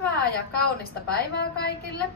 Hyvää ja kaunista päivää kaikille.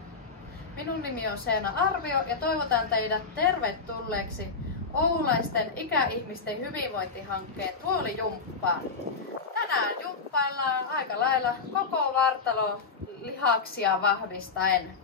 Minun nimi on Seena Arvio ja toivotan teidät tervetulleeksi oulaisten ikäihmisten hyvinvointihankkeen tuolijumppaan. Tänään jumppaillaan aika lailla koko vartalo lihaksia vahvistaen.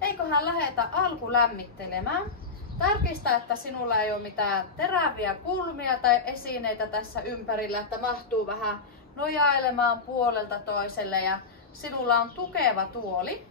Eiköhän lähetä alku lämmittelemään. Tarkista, että sinulla ei ole mitään teräviä kulmia tai esineitä tässä ympärillä, että mahtuu vähän nojailemaan puolelta toiselle ja sinulla on tukeva tuoli.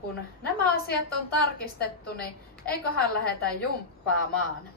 Kun nämä asiat on tarkistettu, niin eiköhän lähdetä jumppaamaan.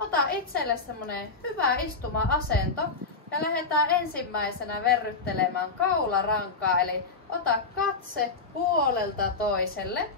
Ota itselle semmonen hyvä istuma-asento ja lähdetään ensimmäisenä verryttelemään kaularankaa, eli ota katse puolelta toiselle.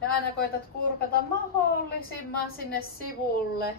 Ja aina koetat kurkata mahdollisimman sinne sivulle.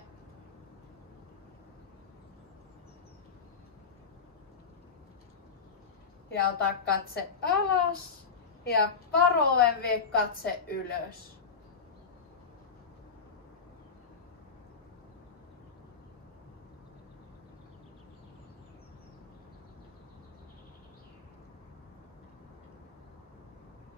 Ja ota katse alas ja varoen vie katse ylös.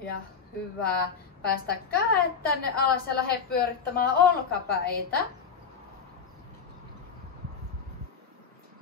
Ja hyvä. Päästä kädet tänne alas ja lähde pyörittämään olkapäitä.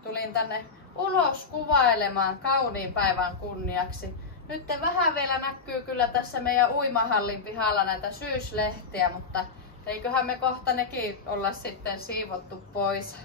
Tulin tänne ulos kuvailemaan kauniin päivän kunniaksi. Nyt vähän vielä näkyy kyllä tässä meidän uimahallin pihalla näitä syyslehtiä, mutta eiköhän me kohta nekin olla sitten siivottu pois.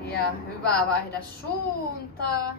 Ja hyvä, vaihda suuntaa.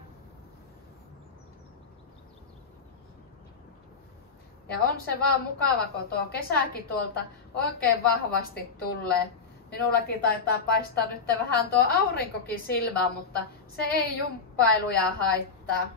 Ja on se vaan mukava, kun tuo kesäkin tuolta oikein vahvasti tulee. Minullakin taitaa paistaa nyt vähän tuo aurinkokin silmään, mutta se ei jumppailuja haittaa.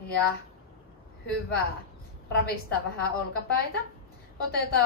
Ja hyvä. Ravista vähän olkapäitä.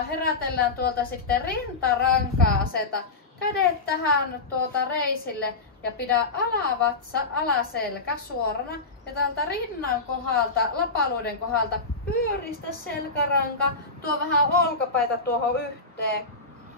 Herätellään tuolta sitten rintarankaa, aseta kädet tähän reisille. Ja pidä alavatsa, alaselkä suorana ja täältä rinnan kohdalta, lapaluiden kohdalta pyöristä selkäranka, tuo vähän olkapäitä tuohon yhteen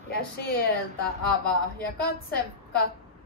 ja sieltä avaa. Ja katse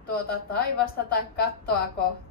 tuota taivasta tai kattoa kohti.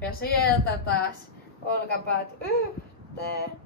Ja sieltä taas olkapäät yhteen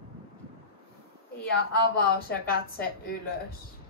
ja avaus ja katse ylös.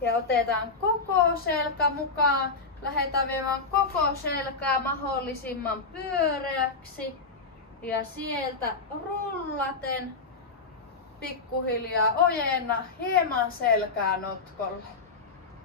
Ja otetaan koko selkä mukaan. Lähdetään viemään koko selkää mahdollisimman pyöreäksi. Ja sieltä rullaten pikkuhiljaa ojenna hieman selkää notkolla.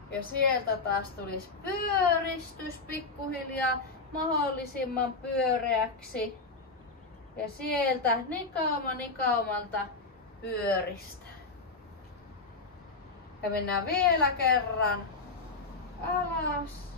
Ja sieltä taas tulisi pyöristys pikkuhiljaa mahdollisimman pyöreäksi. Ja sieltä nikaumalta pyöristä. Ja mennään vielä kerran alas.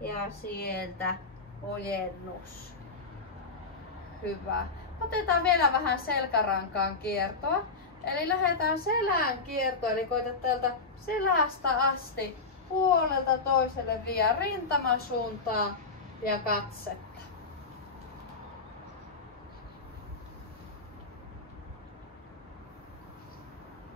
Ja sieltä ojennus. Hyvä. Otetaan vielä vähän selkärankaan kiertoa. Eli lähdetään selän kiertoon. Eli koita täältä selästä asti puolelta toiselle vie rintaman suuntaan ja katsetta.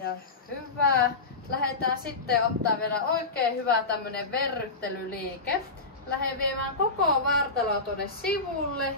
Ja hyvä. Lähdetään sitten ottaa vielä oikein hyvä tämmönen verryttelyliike. Lähden viemään koko vartaloa tuonne sivulle,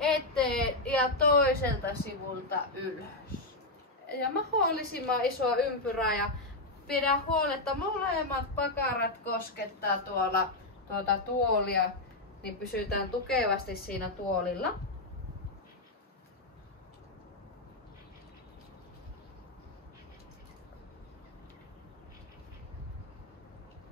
eteen ja toiselta sivulta ylös. Ja mahdollisimman isoa ympyrää ja pidä huoli, että molemmat pakarat koskettaa tuota tuolia, niin pysytään tukevasti siinä tuolilla.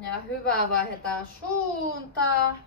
Ja hyvä, vaihdetaan suuntaa.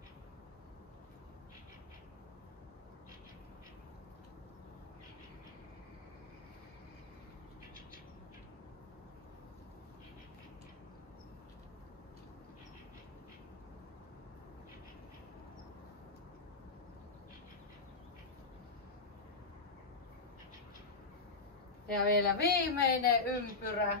Ja vielä viimeinen ympyrä.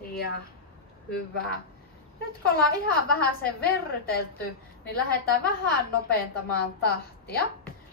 Ja hyvä. Nyt kun ollaan ihan vähän sen verrytelty, niin lähdetään vähän nopentamaan tahtia.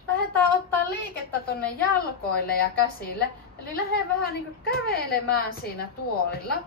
Lähdetään ottaa liikettä tonne jalkoille ja käsille. Eli lähde vähän niin kuin kävelemään siinä tuolilla.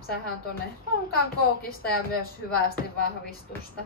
Sähän tonne lonkan koukista ja myös hyvästi vahvistusta.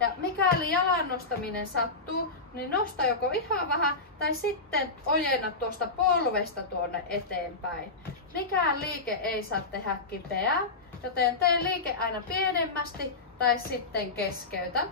Ja mikäli jalan nostaminen sattuu, niin nosta joko ihan vähän tai sitten ojenna tuosta polvesta tuonne eteenpäin. Mikään liike ei saa tehdä kipeää, joten tee liike aina pienemmästi tai sitten keskeytä.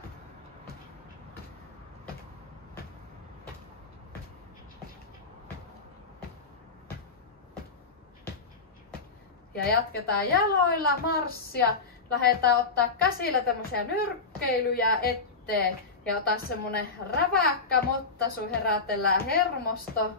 Ja jatketaan jaloilla marssia. Lähdetään ottaa käsillä tämmöisiä nyrkkeilyjä eteen ja ota semmonen räväkkä mottasu, herätellään hermosto.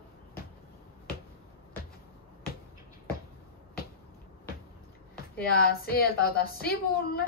Ja sieltä ota sivulle.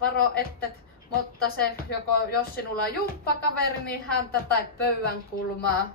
Varo ettet mottase, joko jos sinulla on jumppakaveri, niin häntä tai pöydän kulmaa.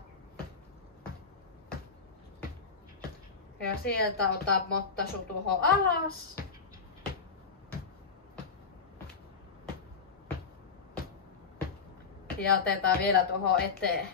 Ja sieltä ota mottasu tuohon alas. Ja otetaan vielä tuohon eteen.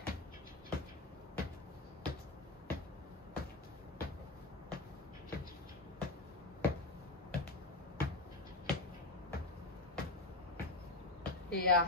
Ja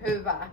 hyvä.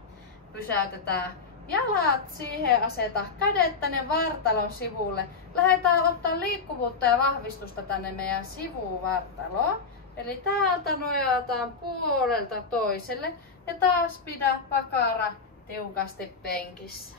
Pysäytetään jalat siihen, aseta kädet tänne vartalon sivulle. Lähdetään ottaa liikkuvuutta ja vahvistusta tänne meidän sivuvartaloon. Eli täältä nojataan puolelta toiselle. Ja taas pidä pakara tiukasti penkissä.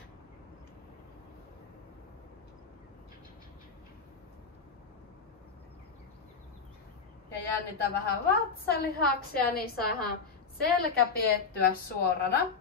Ja jännitä vähän vatsalihaksia, niin saadaan selkä piettyä suorana.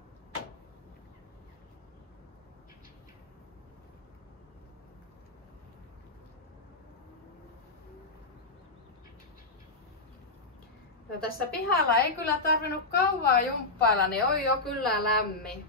No tässä pihalla ei kyllä tarvinnut kauaa jumppailla, niin on jo kyllä lämmin.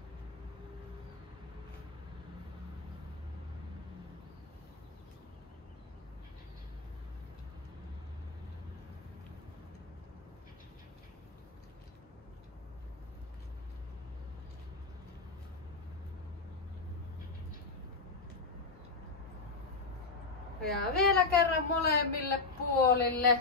Ja vielä kerran molemmille puolille.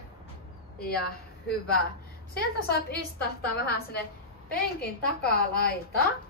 Ja hyvä. Sieltä saat istahtaa vähän sinne penkin takalaitaan.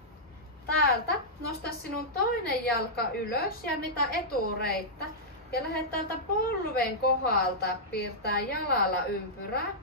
Täältä nosta sinun toinen jalka ylös ja niitä etureittä. Ja lähde täältä polven kohdalta piirtää jalalla ympyrää.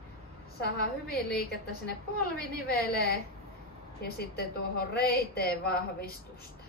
Saadaan hyvin liikettä sinne polviniveleen ja sitten tuohon reiteen vahvistusta.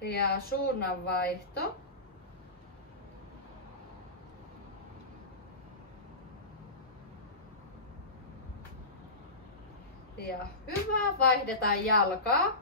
Ja suunnanvaihto. Ja hyvä, vaihdetaan jalkaa.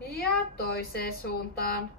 Ja toiseen suuntaan.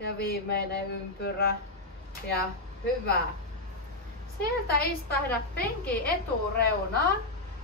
Ja viimeinen ympyrä. Ja hyvä. Sieltä istahda penkin etureunaan.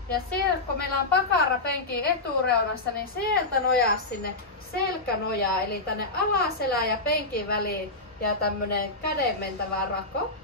Ja siellä, kun meillä on pakara penkin etureunassa, niin sieltä nojaa sinne selkänojaa, eli tänne alaselän ja penkin väliin ja tämmönen käden mentävä rako.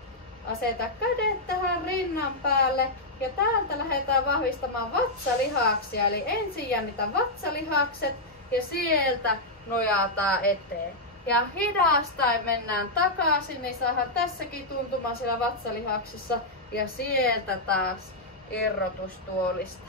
Aseta kädet tähän rinnan päälle Ja täältä lähdetään vahvistamaan vatsalihaksia. Eli ensin jännitän vatsalihakset ja sieltä nojataan eteen. Ja hidastaen mennään takaisin, niin saadaan tässäkin tuntuma siellä vatsalihaksissa. Ja sieltä taas irrotus tuolista.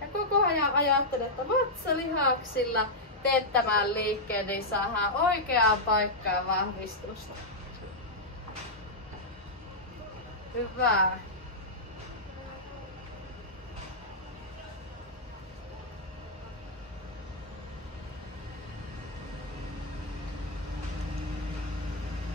Ja koko ajan ajattelen, että vatsalihaksilla teet tämän liikkeen, niin saadaan oikeaan paikkaan vahvistusta. Hyvä.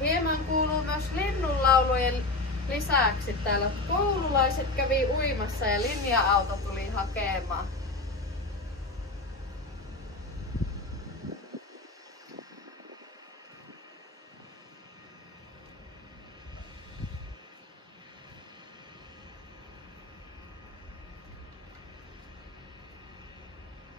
Hieman kuuluu myös linnunlaulujen lisäksi täällä. Koululaiset kävi uimassa ja linja-auto tuli hakemaan.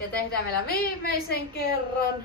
Ja tehdään vielä viimeisen kerran.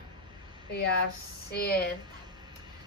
Ja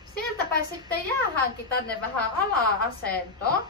sieltäpä sitten jäähänkin tänne vähän ala-asentoon.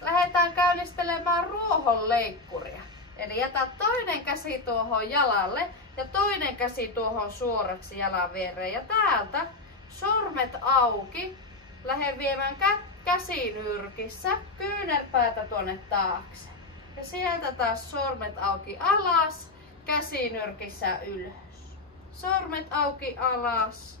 Lähdetään käynnistelemään ruohonleikkuria. Eli jätä toinen käsi tuohon jalalle ja toinen käsi tuohon suoraksi jalan viereen. Ja täältä sormet auki. Lähden viemään käsinyrkissä kyynärpäätä tuonne taakse. Ja sieltä taas sormet auki alas. Käsinyrkissä ylös. Sormet auki alas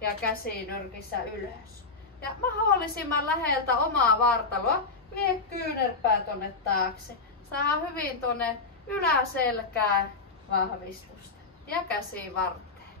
ja käsinyrkissä ylös. Ja mahdollisimman läheltä omaa vartaloa vie kyynärpää tonne taakse. Saa hyvin tonne yläselkään vahvistusta. Ja käsi varteen.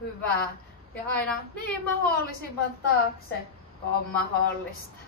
Hyvä. Ja aina niin mahdollisimman taakse kun on mahdollista.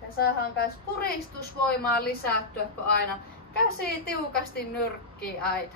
Ja saadaan myös puristusvoimaa lisättyä, kun aina käsi tiukasti nyrkkii aina.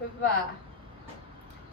Hyvä.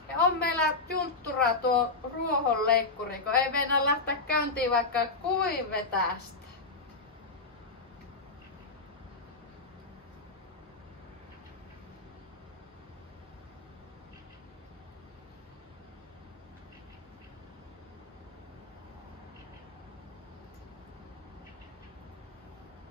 Ja on meillä junttura tuo ruohonleikkuri, kun ei meinaa lähteä käyntiin vaikka kuin vetästä.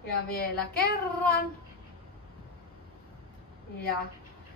Ja vielä kerran. Ja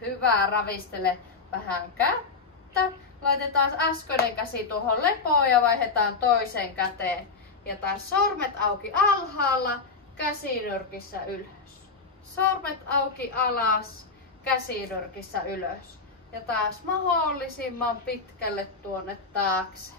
hyvä, ravistele vähän kättä. Laitetaan äskeinen käsi tuohon lepoon ja vaihdetaan toiseen käteen. Ja taas sormet auki alhaalla, käsinyrkissä ylös. Sormet auki alas, käsinyrkissä ylös. Ja taas mahdollisimman pitkälle tuonne taakse.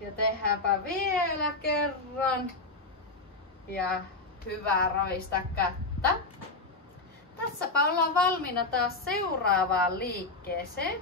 Ja tehdäänpä vielä kerran. Ja hyvä, ravista kättä. Tässäpä ollaan valmiina taas seuraavaan liikkeeseen.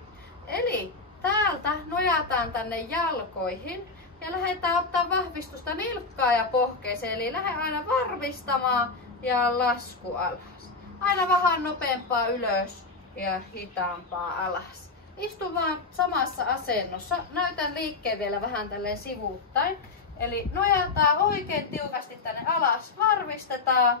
Eli täältä nojataan tänne jalkoihin ja lähdetään ottaa vahvistusta nilkkaa ja pohkeeseen. Eli lähde aina varmistamaan ja lasku alas. Aina vähän nopeampaa ylös ja hitaampaa alas. Istu vaan samassa asennossa. Näytän liikkeen vielä vähän tälleen sivuuttain. Eli nojataan oikein tiukasti tänne alas, varmistetaan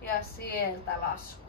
ja sieltä lasku.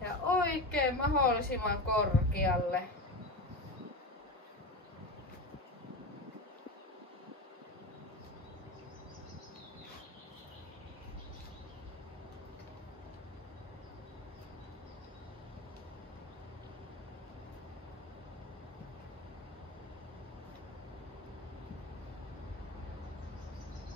Ja oikein mahdollisimman korkealle.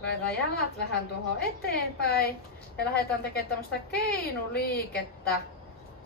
Laitetaan jalat vähän tuohon eteenpäin ja lähdetään tekemään tämmöistä keinuliikettä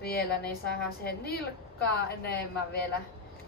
vielä, niin saadaan siihen nilkkaa enemmän vielä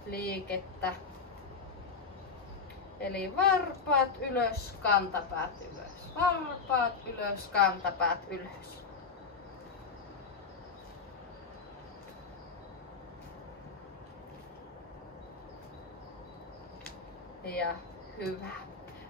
liikettä. Eli varpaat ylös, kantapäät ylös. Varpaat ylös, kantapäät ylös. Ja hyvä.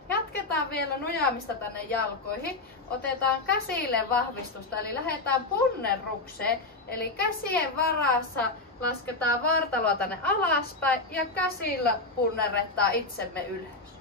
Jatketaan vielä nojaamista tänne jalkoihin. Otetaan käsille vahvistusta, eli lähdetään punnerrukseen. Eli käsien varassa lasketaan vartaloa tänne alaspäin ja käsillä punnerretaan itsemme ylös.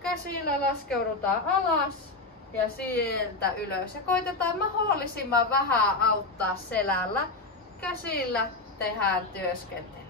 Käsillä laskeudutaan alas ja sieltä ylös. Ja koitetaan mahdollisimman vähän auttaa selällä. Käsillä tehdään työskentelyä.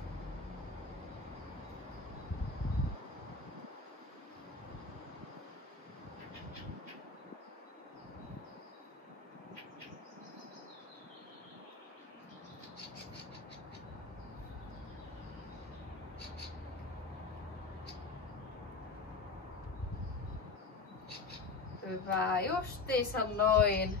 Hyvä, justiinsa noin.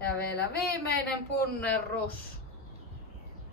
Ja vielä viimeinen punnerrus.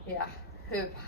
Ja hyvä.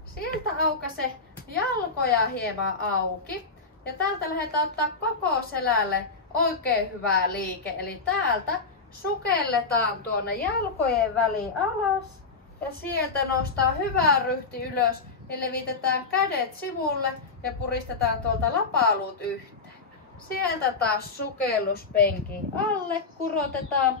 Sieltä aukaise jalkoja hieman auki. Ja täältä lähdetään ottaa koko selälle oikein hyvä liike. Eli täältä sukelletaan tuonne jalkojen väliin alas. Ja sieltä nostaa hyvää ryhti ylös. Ja levitetään kädet sivulle ja puristetaan tuolta lapaluut yhteen. Sieltä taas sukelluspenkin alle, kurotetaan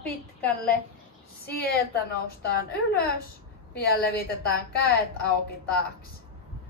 pitkälle. Sieltä noustaan ylös ja levitetään kädet auki taakse.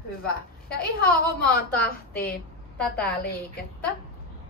Hyvä. Ja ihan omaan tahtiin tätä liikettä.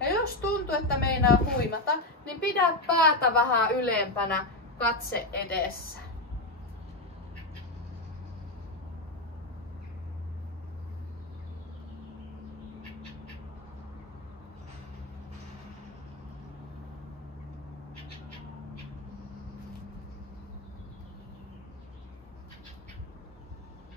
Ja jos tuntuu, että meinaa huimata, niin pidä päätä vähän ylempänä, katse edessä.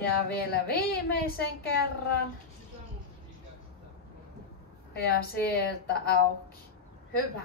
Ja vielä viimeisen kerran. Ja sieltä auki. Hyvä.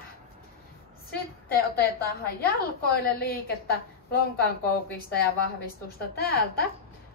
Sitten otetaan jalkoille liikettä lonkankoukista ja vahvistusta täältä.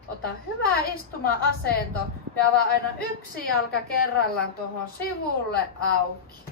Ota hyvä istuma-asento ja avaa aina yksi jalka kerrallaan tuohon sivulle auki.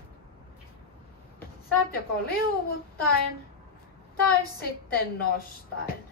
Saat joko liuvuttaen tai sitten nostaen.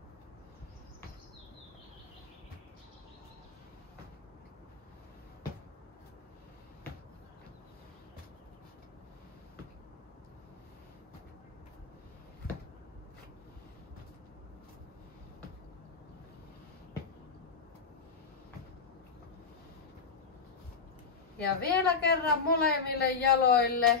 Ja vielä kerran molemmille jaloille.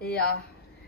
Ja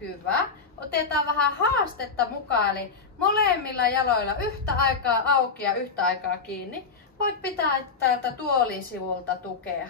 hyvä. Otetaan vähän haastetta mukaan, eli molemmilla jaloilla yhtä aikaa auki ja yhtä aikaa kiinni. Voit pitää täältä tuolin sivulta tukea.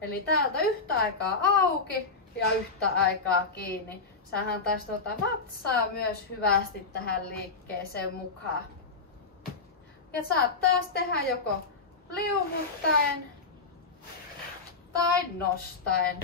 Eli täältä yhtä aikaa auki ja yhtä aikaa kiinni. Saadaan taas vatsaa myös hyvästi tähän liikkeeseen mukaan. Ja saat taas tehdä joko liuvuttaen tai nostaen.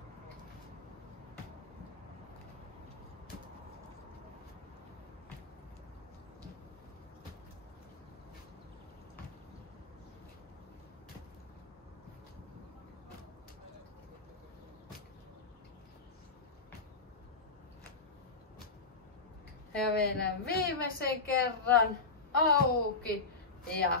Ja vielä viimeisen kerran auki ja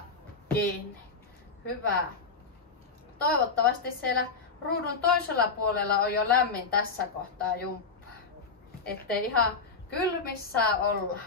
kiinni. Hyvä. Toivottavasti siellä ruudun toisella puolella on jo lämmin tässä kohtaa jumppaa. Ettei ihan kylmissä olla.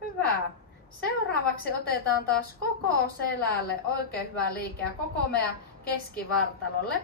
Hyvä. Seuraavaksi otetaan taas koko selälle oikein hyvä liike ja koko meidän keskivartalolle.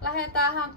Lähdetäänhän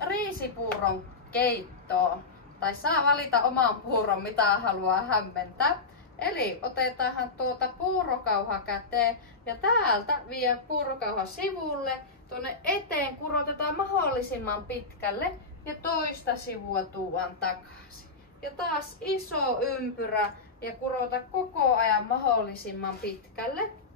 riisipuuron keittoon. Tai saa valita oman puuron, mitä haluaa hämmentää. Eli otetaanhan puurokauha käteen ja täältä vie puurokauha sivulle. Tuonne eteen kurotetaan mahdollisimman pitkälle ja toista sivua tuodaan takaisin. Ja taas iso ympyrä ja kurota koko ajan mahdollisimman pitkälle.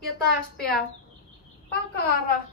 Ja taas pidä pakara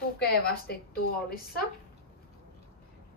tukevasti tuolissa.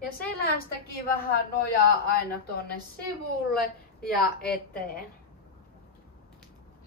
Ja selästäkin vähän nojaa aina tuonne sivulle ja eteen.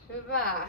Hyvä.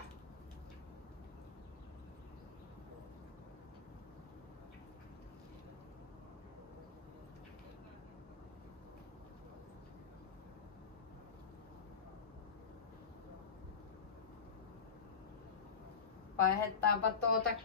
Vaihdetaanpa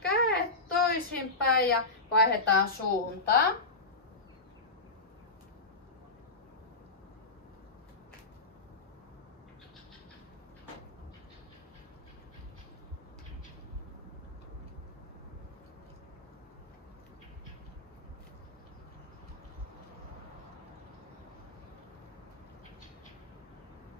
kädet toisinpäin ja vaihdetaan suuntaan.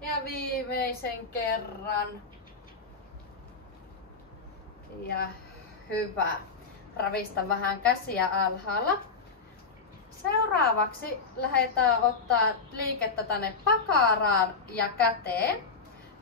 Ja viimeisen kerran. Ja hyvä. Ravista vähän käsiä alhaalla. Seuraavaksi lähdetään ottaa liikettä tänne pakaraan ja käteen.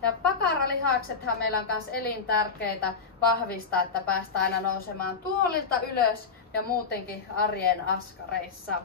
Ja pakaralihaksethan meillä on myös elintärkeitä vahvistaa, että päästään aina nousemaan tuolilta ylös ja muutenkin arjen askareissa.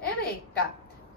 Elikkä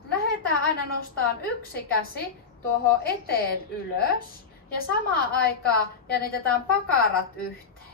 lähdetään aina nostamaan yksi käsi tuohon eteen ylös ja samaan aikaan jännitetään pakarat yhteen.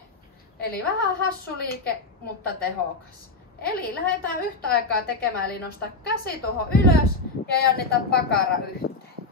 Eli vähän hassu liike, mutta tehokas. Eli lähdetään yhtä aikaa tekemään, eli nosta käsi tuohon ylös ja jännitä pakara yhteen.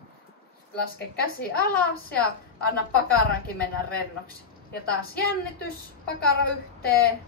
Laske käsi alas ja anna pakarankin mennä rennoksi. Ja taas jännitys, pakara yhteen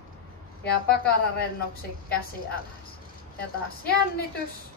ja pakara rennoksi, käsi alas. Ja taas jännitys.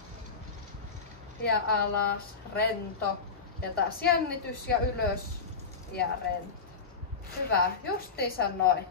Ja alas, rento. Ja taas jännitys ja ylös ja rento. Hyvä, justiinsa noin.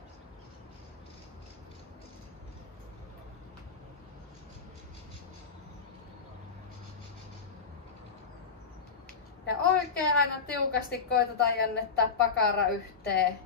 Ja oikein aina tiukasti koitetaan jännittää pakara yhteen.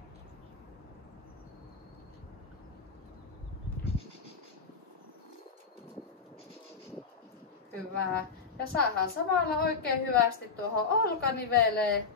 Hyvä. Ja saadaan samalla oikein hyvästi tuohon olkaniveleen,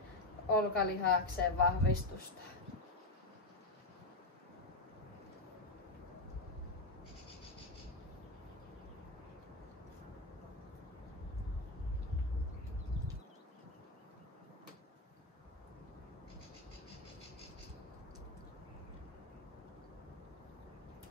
olkalihakseen vahvistusta.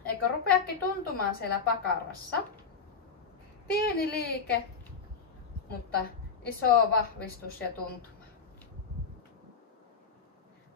Eikö rupeakin tuntumaan siellä pakarassa? Pieni liike, mutta iso vahvistus ja tuntuma.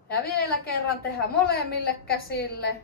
Ja vielä kerran tehdään molemmille käsille.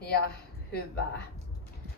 Ja hyvä.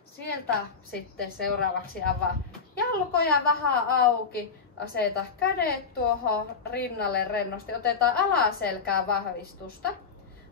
Sieltä sitten seuraavaksi avaa jalkoja vähän auki. Aseta kädet tuohon rinnalle rennosti. Otetaan alaselkää vahvistusta.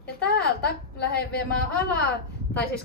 Ja täältä lähden viemään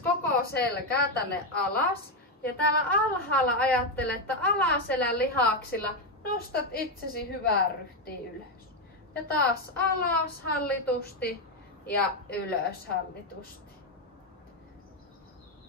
koko selkää tänne alas. Ja täällä alhaalla ajattele, että alaselän lihaksilla nostat itsesi hyvää ryhtiä ylös. Ja taas alas hallitusti ja ylös hallitusti.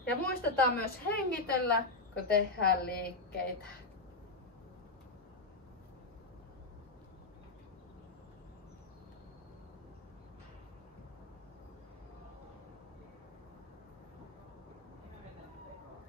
Ja muistetaan myös hengitellä, kun tehdään liikkeitä.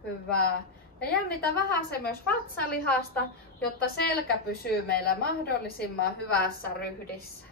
Hyvä. Ja jännitä vähän se myös vatsalihasta, jotta selkä pysyy meillä mahdollisimman hyvässä ryhdissä.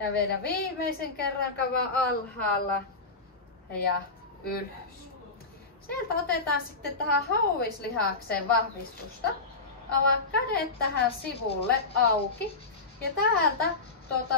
Ja vielä viimeisen kerran kava alhaalla ja ylös. Sieltä otetaan sitten tähän hauislihakseen vahvistusta. Avaa kädet tähän sivulle auki. Ja täältä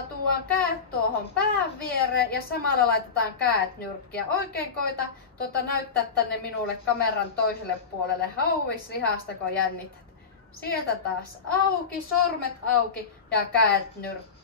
tuodaan kädet tuohon pään viereen ja samalla laitetaan kädet nyrkkiä. Oikein koita näyttää tänne minulle kameran toiselle puolelle hauislihasta, kun jännität. Sieltä taas auki, sormet auki ja kädet nyrkkiä.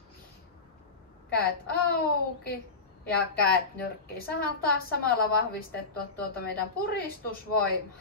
Kädet auki ja kädet nyrkkiin. Saadaan taas samalla vahvistettua meidän puristusvoimaa.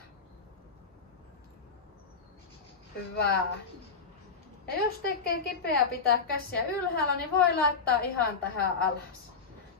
Hyvä. Ja jos tekee kipeää pitää käsiä ylhäällä, niin voi laittaa ihan tähän alas.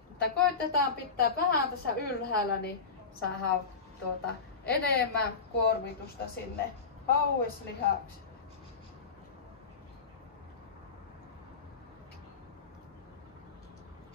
Mutta koitetaan pitää vähän tässä ylhäällä, niin saadaan enemmän kuormitusta sinne hauislihakseen.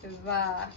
Hyvä.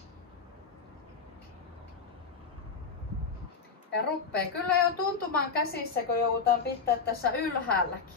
Ja ruppee kyllä jo tuntumaan käsissä, kun joudutaan pitää tässä ylhäälläkin.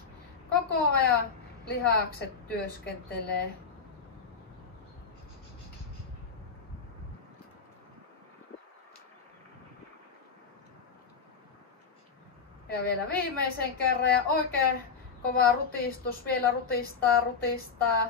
Koko ajan lihakset työskentelee. Ja vielä viimeisen kerran ja oikein kova rutistus. Vielä rutistaa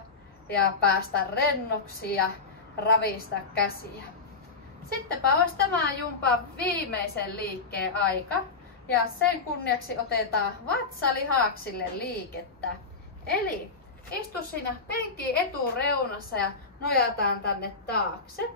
ja päästä rennoksi ja ravista käsiä. Sittenpä olisi tämän jumpan viimeisen liikkeen aika. Ja sen kunniaksi otetaan vatsalihaksille liikettä. Eli istu siinä penkin etureunassa ja nojataan tänne taakse.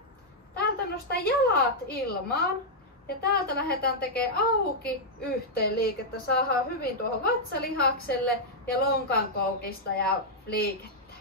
Täältä nosta jalat ilmaan. Ja täältä lähdetään tekemään auki yhteen liikettä. Saadaan hyvin tuohon vatsalihakselle ja lonkan koukista ja liikettä.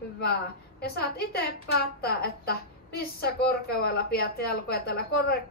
Hyvä. Ja saat itse päättää, että missä korkeudella pidät jalkoja. Tällä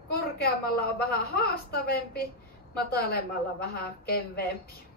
korkeammalla on vähän haastavempi, matalemmalla vähän kevyempi.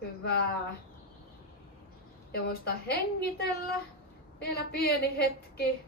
Hyvä. Ja muista hengitellä. Vielä pieni hetki.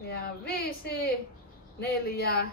Ja 5, 4,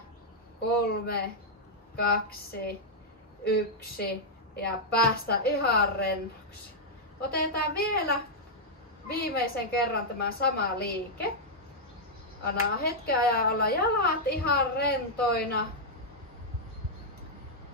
3, 2, 1 ja päästä ihan rennoksi. Otetaan vielä viimeisen kerran tämä sama liike. Anna hetken ajan olla jalat ihan rentoina.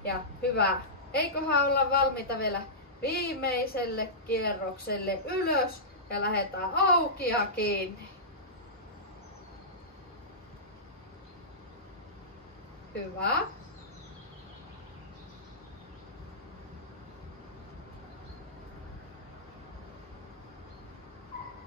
Ja hyvä. Eiköhän olla valmiita vielä viimeiselle kierrokselle ylös ja lähdetään auki ja kiinni. Hyvä.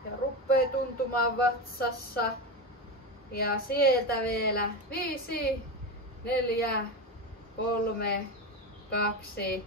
Ja ruppee tuntumaan vatsassa. Ja sieltä vielä 5, 4, 3, 2,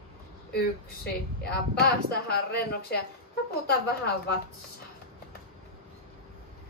1 ja päästään rennoksi ja taputaan vähän vatsaa.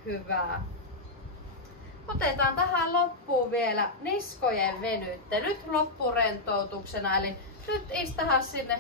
Hyvä. Otetaan tähän loppuun vielä niskojen venyttelyt loppurentoutuksena. Eli nyt istahan sinne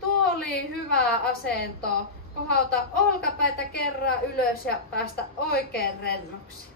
tuoliin hyvää asentoa. Kohauta olkapäitä kerran ylös ja päästä oikein rennoksi.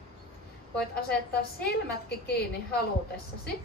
Voit asettaa silmätkin kiinni halutessasi.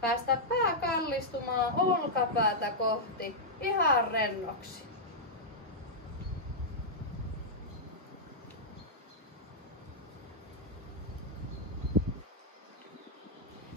Päästä pää kallistumaan olkapäätä kohti ihan rennoksi.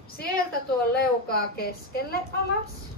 Sieltä tuo leukaa keskelle alas.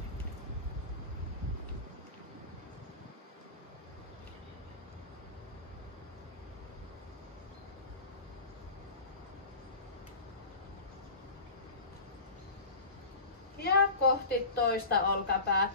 Ja kohti toista olkapäätä.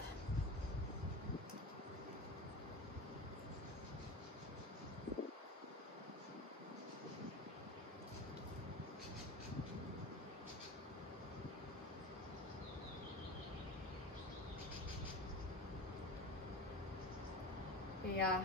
Ja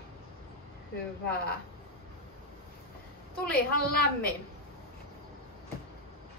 hyvä. Tulihan lämmin.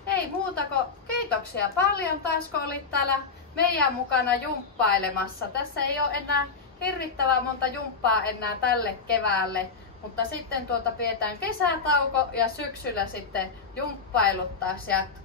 Ei muuta kuin kiitoksia paljon taas kun olit täällä meidän mukana jumppailemassa. Tässä ei ole enää hirvittävän monta jumppaa enää tälle keväälle. Mutta sitten pidetään kesätauko ja syksyllä sitten jumppailut taas jatkuu.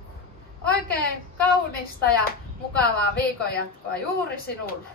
Oikein kaunista ja mukavaa viikonjatkoa juuri sinulle.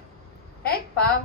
Heippa!